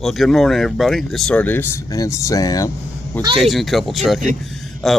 Well, good morning, everybody. This is Sardus and Sam with Cajun Couple Trucking.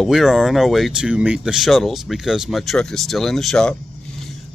We are on our way to meet the shuttles because my truck is still in the shop.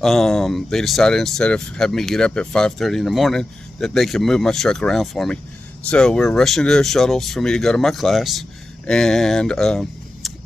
They decided instead of having me get up at 5:30 in the morning that they could move my truck around for me. So we're rushing to the shuttles for me to go to my class. And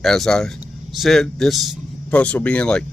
as I said, this post will be in like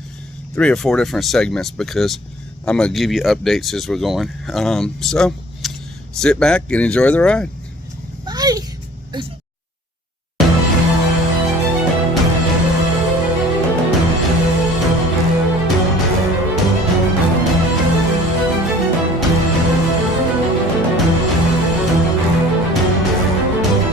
3 or 4 different segments because I'm going to give you updates as we're going. So sit back and enjoy the ride. Bye.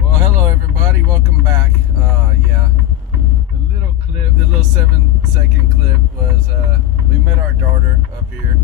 Well, hello everybody, welcome back. Yeah, the little clip, the little 7-second clip was we met our daughter up here.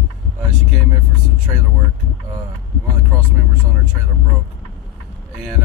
She came in for some trailer work. One of the cross members on her trailer broke, and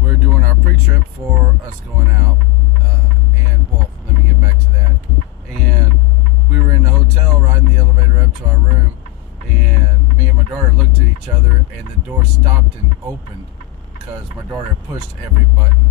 we're doing our pre-trip for us going out. And well, let me get back to that. And we were in the hotel riding the elevator up to our room, and me and my daughter looked at each other, and the door stopped and opened because my daughter pushed every button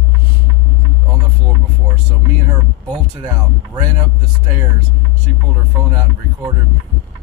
on the floor before. So me and her bolted out, ran up the stairs. She pulled her phone out and recorded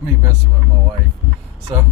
me messing with my wife. So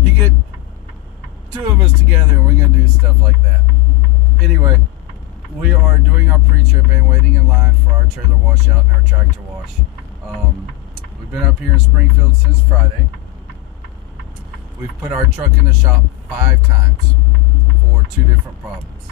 you get 2 of us together and we're gonna do stuff like that. Anyway, we are doing our pre-trip and waiting in line for our trailer washout and our tractor wash. We've been up here in Springfield since Friday. We've put our truck in the shop 5 times for 2 different problems.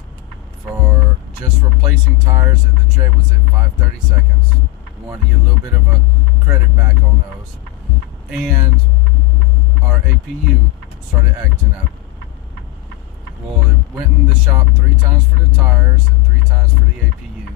For just replacing tires, the tread was at 5:30 seconds. We wanted to get a little bit of a credit back on those. And our APU started acting up. Well, it went in the shop 3 times for the tires and 3 times for the APU.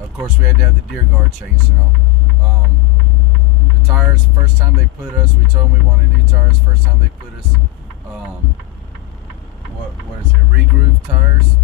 Of course, we had to have the deer guard changed and all. The tires, first time they put us, we told them we wanted new tires. First time they put us, what is it, regroove tires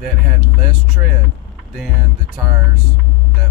that had less tread than the tires that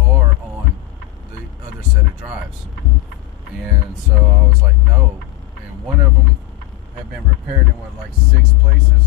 are on the other set of drives. And so I was like, no. And one of them had been repaired in like 6 places.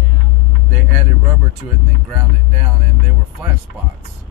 Yeah. They added rubber to it and then ground it down, and they were flat spots.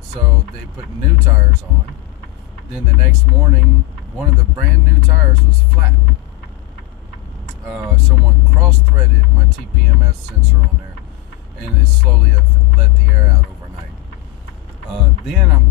So they put new tires on. Then the next morning, one of the brand new tires was flat. Someone cross-threaded my TPMS sensor on there, and it slowly let the air out overnight. Then I'm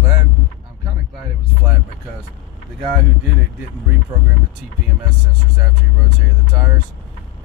kind of glad it was flat because the guy who did it didn't reprogram the TPMS sensors after he rotated the tires,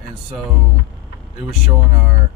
and so it was showing our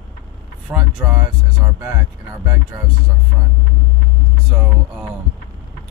front drives as our back and our back drives as our front. So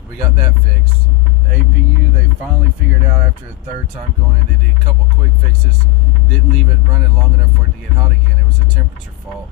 we got that fixed. The APU, they finally figured out after the 3rd time going in. They did a couple quick fixes, didn't leave it running long enough for it to get hot again. It was a temperature fault,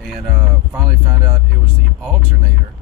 and finally found out it was the alternator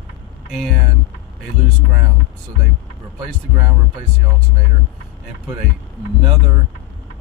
and a loose ground. So they replaced the ground, replaced the alternator, and put another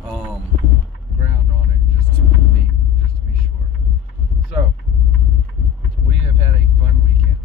ground on it just to be sure. So we have had a fun weekend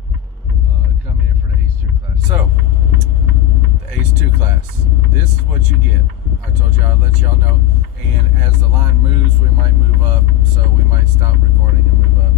coming in for the ACE 2 class. So the ACE 2 class, this is what you get. I told you I'd let y'all know, and as the line moves, we might move up, so we might stop recording and move up.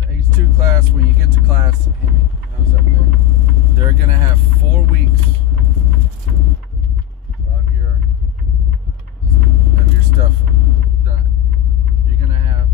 The ACE 2 class, when you get to class, those up there, they're gonna have 4 weeks of your stuff done. You're gonna have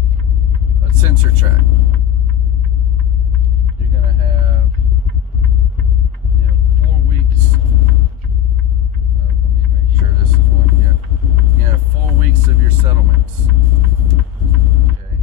a sensor track. You're gonna have 4 weeks. Let me make sure this is one yet. You have 4 weeks of your settlements. Okay,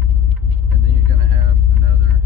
and then you're gonna have another.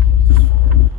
What's this for?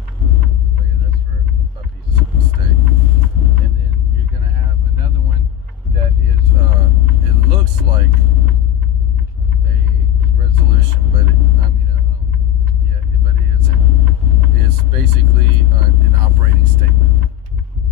an operating statement.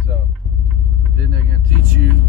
So then they're going to teach you,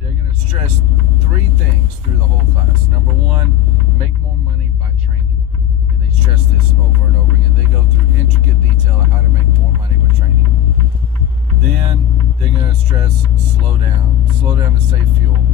they're going to stress 3 things through the whole class. Number 1, make more money by training. And they stress this over and over again. They go through intricate detail of how to make more money with training. Then they're going to stress slow down to save fuel.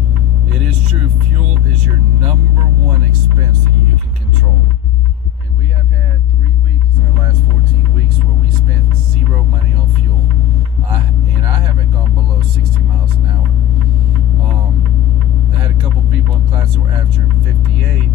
It is true, fuel is your number 1 expense that you can control. And we have had 3 weeks in the last 14 weeks where we spent 0 money on fuel. And I haven't gone below 60 miles an hour. I had a couple people in class that were averaging 58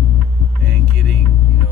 and getting, a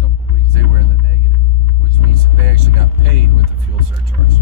couple weeks they were in the negative, which means they actually got paid with the fuel surcharge.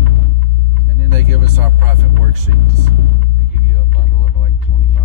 And then they give us our profit worksheets. They give you a bundle of like 25,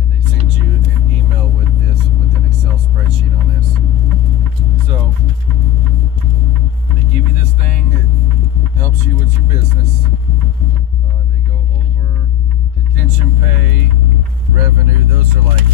and they send you an email with an Excel spreadsheet on this. So they give you this thing that helps you with your business. They go over detention pay, revenue. Those are like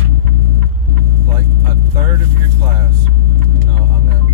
a third of your class. No, I'm going to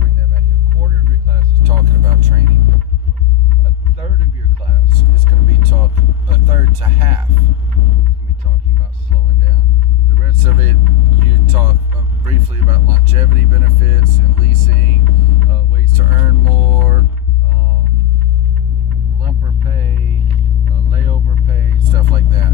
bring that back. A quarter of your class is talking about training. A third of your class is going to be a third to half is going to be talking about slowing down. The rest of it, you talk briefly about longevity benefits and leasing, ways to earn more, lumper pay, layover pay, stuff like that.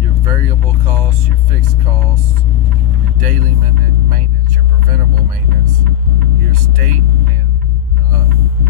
Your variable costs, your fixed costs, your daily maintenance, your preventable maintenance, your state and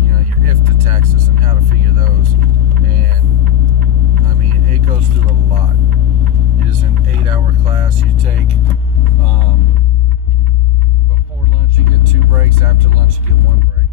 your IFTA taxes and how to figure those. And I mean, it goes through a lot. It is an 8-hour class. You take before lunch you get 2 breaks, after lunch you get 1 break.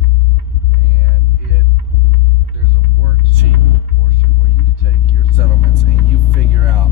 And there's a worksheet portion where you take your settlements and you figure out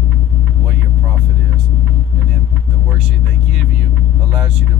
what your profit is. And then the worksheet they give you allows you to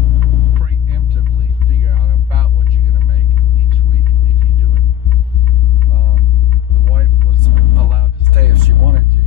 preemptively figure out about what you're going to make each week if you do it. The wife was allowed to stay if she wanted to,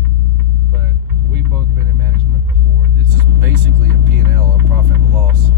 but we've both been in management before. This is basically a P&L, a profit and loss,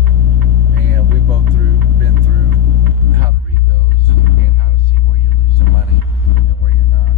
and we've both been through how to read those and how to see where you're losing money and where you're not.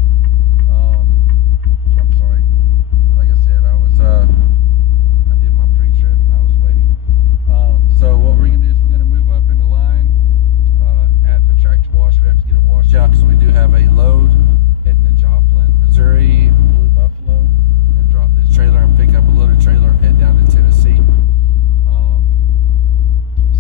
I'm sorry. Like I said, I did my pre-trip and I was waiting. So what we're gonna do is we're gonna move up in the line at the tractor wash. We have to get a washout because we do have a load heading to Joplin, Missouri, Blue Buffalo, and drop this trailer and pick up a loaded trailer and head down to Tennessee.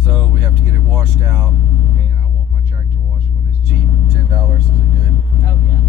So we have to get it washed out, and I want my tractor washed when it's cheap. $10, is it good? Oh, yeah.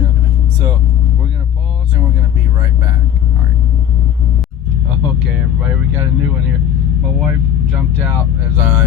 Yeah. So we're gonna pause and we're gonna be right back. All right. Okay, everybody, we got a new one here. My wife jumped out as I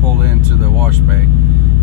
pulled into the wash bay,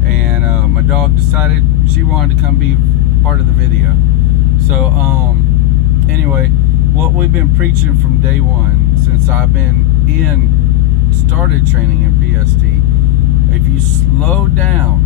and my dog decided she wanted to come be part of the video. So anyway, what we've been preaching from day 1 since I've been started training in PST, if you slow down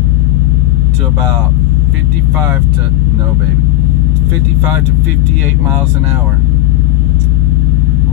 to about 55 to 58 miles an hour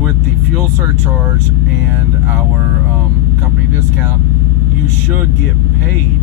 with the fuel surcharge and our company discount, you should get paid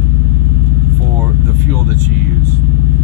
for the fuel that you use.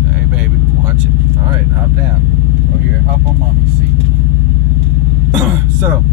Hey baby, watch it. All right, hop down. Oh, here, hop on mommy's seat. So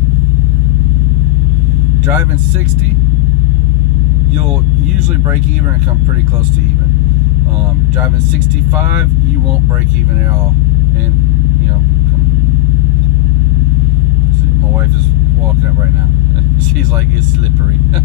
driving 60, you'll usually break even and come pretty close to even. Driving 65, you won't break even at all. And my wife is walking up right now. She's like, it's slippery. Come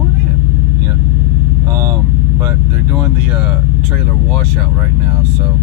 on in. Yeah. But they're doing the trailer washout right now, so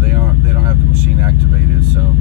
they don't have the machine activated, so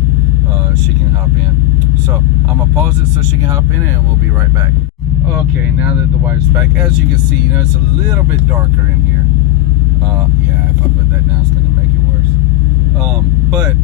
she can hop in. So I'm gonna pause it so she can hop in, and we'll be right back. Okay, now that the wife's back, as you can see, it's a little bit darker in here. Yeah, if I put that down, it's gonna make it worse. But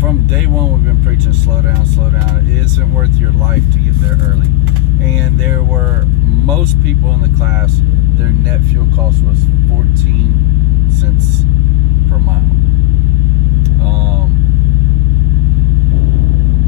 from day 1, we've been preaching slow down, slow down. It isn't worth your life to get there early. And there were most people in the class, their net fuel cost was 14 cents per mile.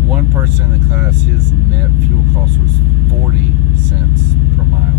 One person in the class, his net fuel cost was 40 cents per mile.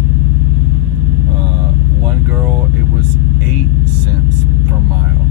One girl, it was 8 cents per mile.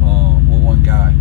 Well, one guy.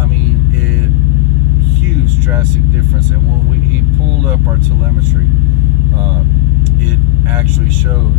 I mean, huge drastic difference. And when he pulled up our telemetry, it actually showed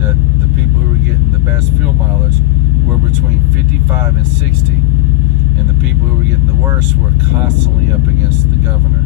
that the people who were getting the best fuel mileage were between 55 and 60, and the people who were getting the worst were constantly up against the governor.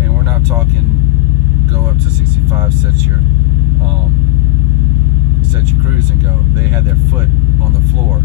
And we're not talking go up to 65, set your cruise and go. They had their foot on the floor,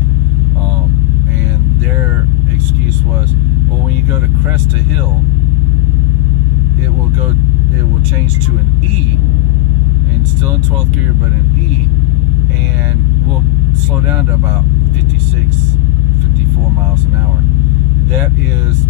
and their excuse was, well, when you go to crest a hill, it will change to an E, and still in 12th gear, but an E, and we'll slow down to about 56, 54 miles an hour. That is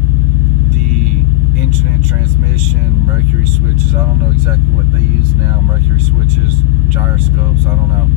the engine and transmission, Mercury switches. I don't know exactly what they use now, Mercury switches, gyroscopes, I don't know.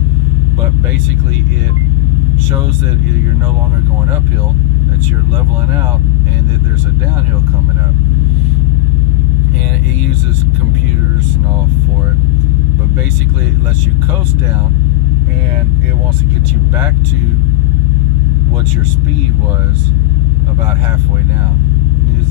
But basically it shows that you're no longer going uphill, that you're leveling out, and that there's a downhill coming up. And it uses computers and all for it. But basically it lets you coast down, and it wants to get you back to what your speed was about halfway down.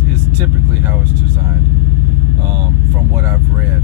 Is typically how it's designed, from what I've read.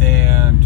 And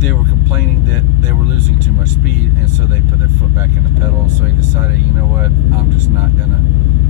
they were complaining that they were losing too much speed, and so they put their foot back in the pedal. So they decided, you know what, I'm just not gonna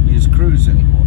use cruise anymore,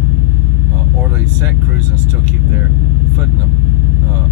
or they set cruise and still keep their foot in the,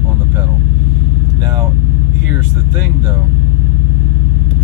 on the pedal. Now here's the thing though,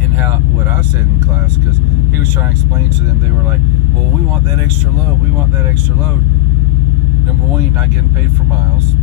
and what I said in class, because he was trying to explain to them, they were like, well, we want that extra load, we want that extra load. Number one, you're not getting paid for miles,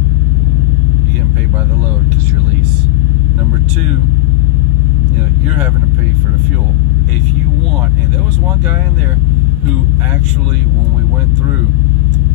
you're getting paid by the load because you're lease. Number two, you're having to pay for the fuel. If you want, and there was one guy in there who actually, when we went through,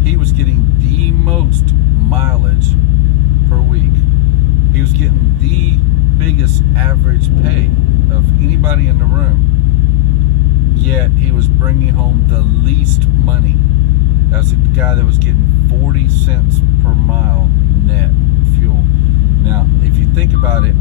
he was getting the most mileage per week. He was getting the biggest average pay of anybody in the room, yet he was bringing home the least money. That's the guy that was getting 40 cents per mile net fuel. Now, if you think about it,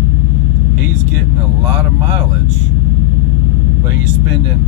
he's getting a lot of mileage, but he's spending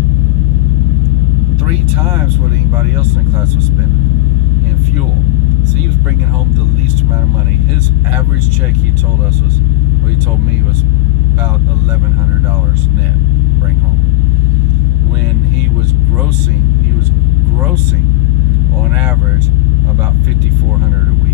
3 times what anybody else in the class was spending in fuel. So he was bringing home the least amount of money. His average check, he told us, was, what he told me was about $1,100 net bring home. When he was grossing on average about $5,400 a week.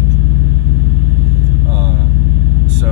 So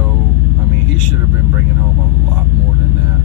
I mean, he should have been bringing home a lot more than that.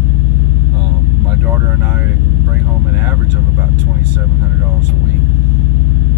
My daughter and I bring home an average of about $2,700 a week.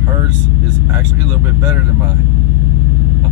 Hers is actually a little bit better than mine.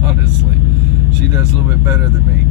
Honestly, she does a little bit better than me.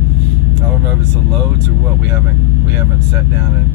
I don't know if it's the loads or what. We haven't sat down and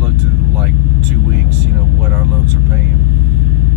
looked at like 2 weeks, what our loads are paying.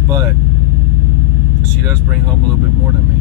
But she does bring home a little bit more than me,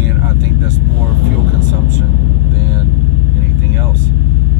and I think that's more fuel consumption than anything else.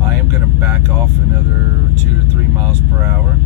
I am going to back off another 2 to 3 miles per hour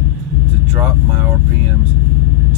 to drop my RPMs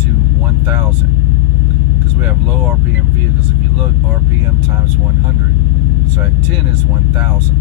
to 1,000, because we have low RPM vehicles. If you look, RPM times 100, so at 10 is 1,000.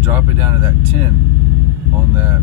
Drop it down to that 10 on that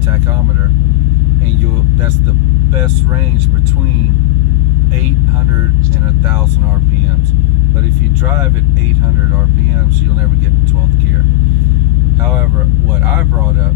tachometer, and that's the best range between 800 and 1,000 RPMs. But if you drive at 800 RPMs, you'll never get in 12th gear. However, what I brought up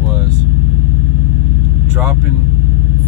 was dropping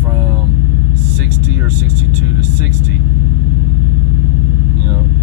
from 60 or 62 to 60,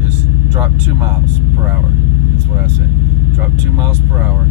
is drop 2 miles per hour. That's what I said. Drop 2 miles per hour.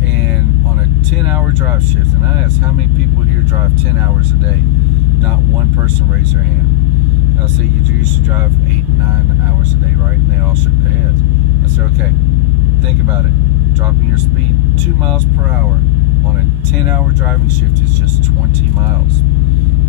And on a 10-hour drive shift, and I asked how many people here drive 10 hours a day. Not one person raised their hand. I said, you used to drive 8, 9 hours a day, right? And they all shook their heads. I said, okay, think about it. Dropping your speed 2 miles per hour on a 10-hour driving shift is just 20 miles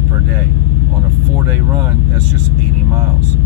per day. On a 4-day run, that's just 80 miles.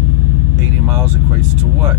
80 miles equates to what?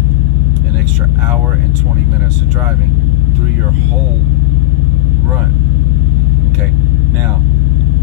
An extra hour and 20 minutes of driving through your whole run. Okay, now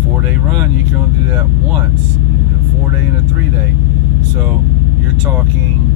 4-day run, you can only do that once. You can do a 4-day and a 3-day. So you're talking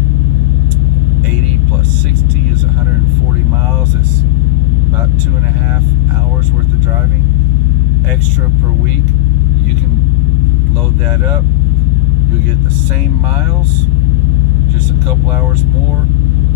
80 plus 60 is 140 miles. It's about 2.5 hours worth of driving extra per week. You can load that up. You'll get the same miles, just a couple hours more,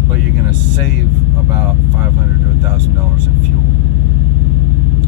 but you're going to save about $500 to $1,000 in fuel.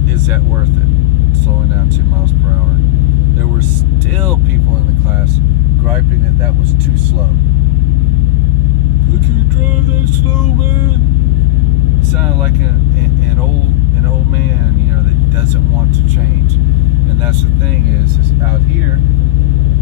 Is that worth it? Slowing down 2 miles per hour. There were still people in the class griping that that was too slow. I can't drive that slow, man. It sounded like an old man, you know, that doesn't want to change. And that's the thing is out here,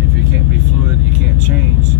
if you can't be fluid, you can't change.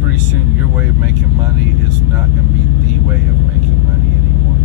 Pretty soon, your way of making money is not going to be the way of making money anymore.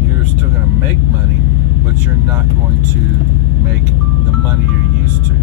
You're still going to make money, but you're not going to make the money you're used to,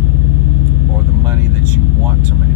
or the money that you want to make.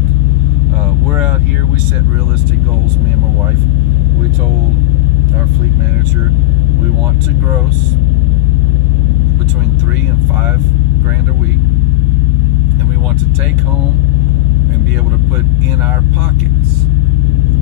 We're out here, we set realistic goals, me and my wife. We told our fleet manager we want to gross between $3,000 and $5,000 a week, and we want to take home and be able to put in our pockets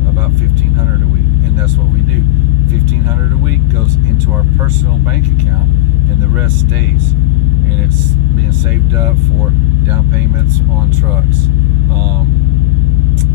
about $1,500 a week, and that's what we do. $1,500 a week goes into our personal bank account, and the rest stays, and it's being saved up for down payments on trucks.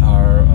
Our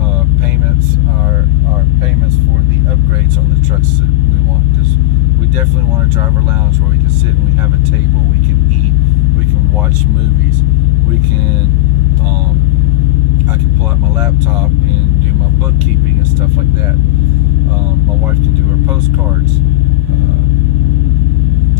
payments for the upgrades on the trucks that we want. Because we definitely want a driver lounge where we can sit and we have a table, we can eat, we can watch movies, we can I can pull out my laptop and do my bookkeeping and stuff like that. My wife can do her postcards,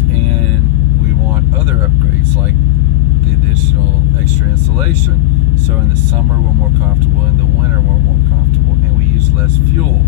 and we want other upgrades like the additional extra insulation. So in the summer we're more comfortable, in the winter we're more comfortable, and we use less fuel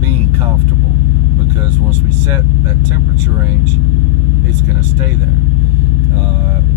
being comfortable, because once we set that temperature range, it's going to stay there.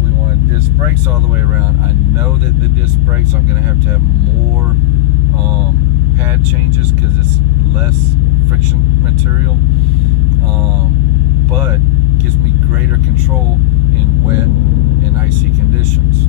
We want disc brakes all the way around. I know that the disc brakes, I'm going to have more pad changes because it's less friction material, but gives me greater control in wet and icy conditions.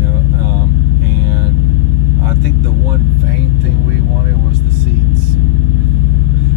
You know, and I think the one main thing we wanted was the seats.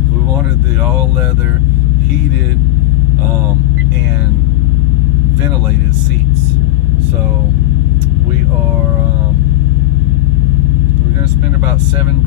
We wanted the all leather, heated, and ventilated seats. So we're going to spend about $7,000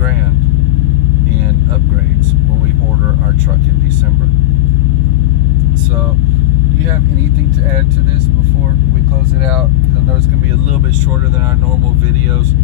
in upgrades when we order our truck in December. So, do you have anything to add to this before we close it out? I know it's going to be a little bit shorter than our normal videos.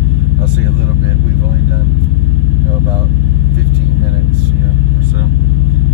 I'll say a little bit. We've only done, you know, about 15 minutes, you know, or so.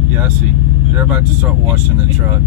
Yeah, I see. They're about to start washing the truck.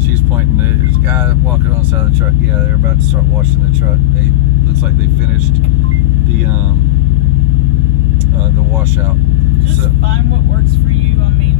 She's pointing. There's a guy walking on the side of the truck. Yeah, they're about to start washing the truck. Looks like they finished the washout. Just find what works for you. I mean,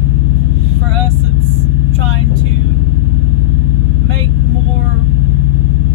for us, it's trying to make more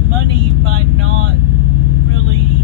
money by not really,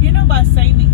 you know, by saving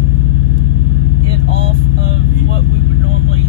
it off of what we would normally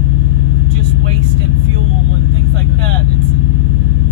just waste in fuel and things like that. It's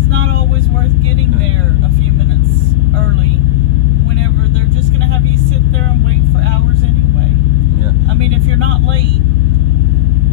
not always worth getting there a few minutes early whenever they're just going to have you sit there and wait for hours anyway. Yeah. I mean, if you're not late.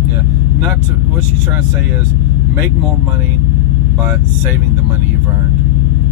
Yeah. Not to. What she's trying to say is make more money by saving the money you've earned.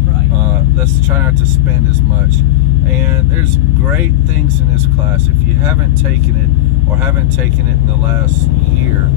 Right. Let's try not to spend as much. And there's great things in this class. If you haven't taken it or haven't taken it in the last year,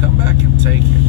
come back and take it.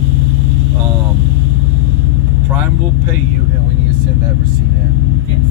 Prime will pay you, and we need to send that receipt in. Yes.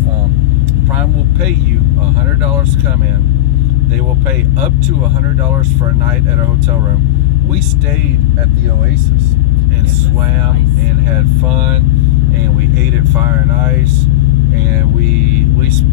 Prime will pay you $100 to come in. They will pay up to $100 for a night at a hotel room. We stayed at the Oasis and swam and had fun, and we ate at Fire and Ice, and we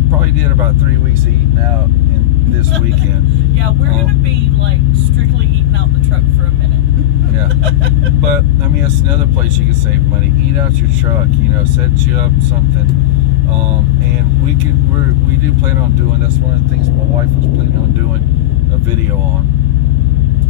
probably did about 3 weeks of eating out in this weekend. Yeah, we're gonna be like strictly eating out the truck for a minute. Yeah, but I mean, that's another place you can save money. Eat out your truck, you know, set you up something, and we do plan on doing. That's one of the things my wife was planning on doing a video on.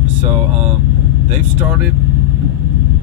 So they've started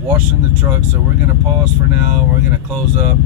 washing the truck, so we're gonna pause for now. We're gonna close up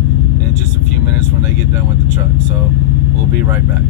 in just a few minutes when they get done with the truck. So we'll be right back.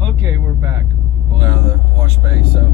Okay, we're back. Pull out of the wash bay. So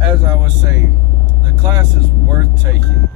as I was saying, the class is worth taking.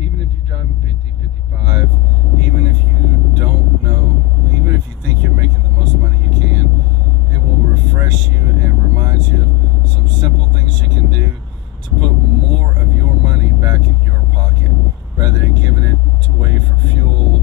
Even if you're driving 50, 55, even if you don't know, even if you think you're making the most money you can, it will refresh you and remind you of some simple things you can do to put more of your money back in your pocket rather than giving it away for fuel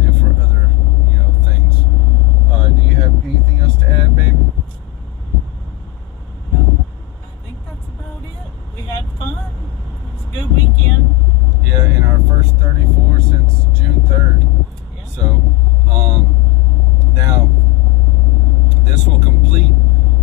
and for other, things. Do you have anything else to add, babe? No, I think that's about it. We had fun. It was a good weekend. Yeah, in our first 34 since June 3rd. Yeah. So, now this will complete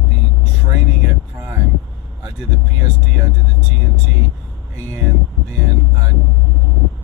the training at Prime. I did the PSD, I did the TNT, and then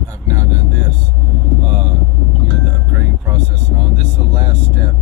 I've now done this, the upgrading process and all. And this is the last step.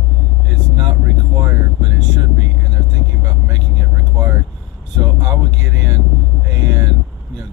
It's not required, but it should be, and they're thinking about making it required. So I would get in and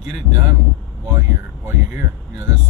get it done while you're here.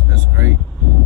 That's great.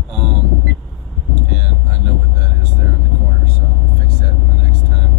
And I know what that is there in the corner, so I'll fix that the next time.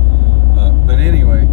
But anyway,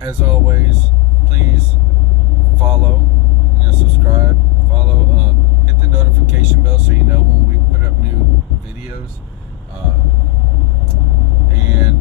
as always, please follow, subscribe, follow, hit the notification bell so you know when we put up new videos, and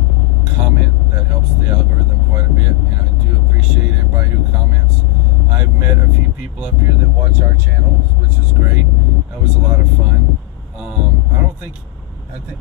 comment. That helps the algorithm quite a bit, and I do appreciate everybody who comments. I've met a few people up here that watch our channels, which is great. That was a lot of fun.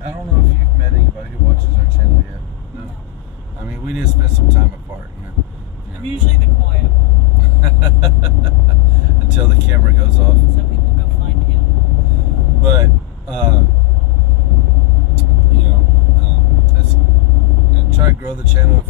I don't know if you've met anybody who watches our channel yet. No. I mean, we did spend some time apart. I'm usually the quiet until the camera goes off. so people go find him. But let's try to grow the channel.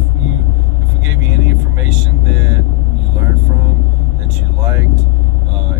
If we gave you any information that you learned from, that you liked,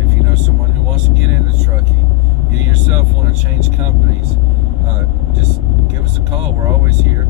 if you know someone who wants to get into trucking, you yourself want to change companies, just give us a call. We're always here.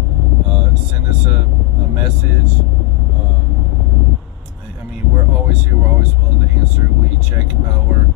Send us a message. We're always here. We're always willing to answer. We check our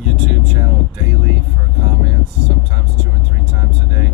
YouTube channel daily for comments, sometimes 2 or 3 times a day.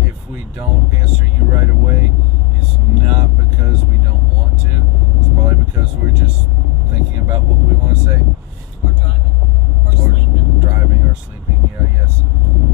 If we don't answer you right away, it's not because we don't want to. It's probably because we're just thinking about what we want to say. Or driving. Or sleeping. Driving or sleeping, yes.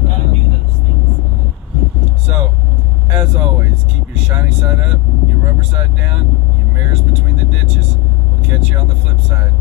Gotta do those things. So, as always, keep your shiny side up, your rubber side down, your mirrors between the ditches. We'll catch you on the flip side.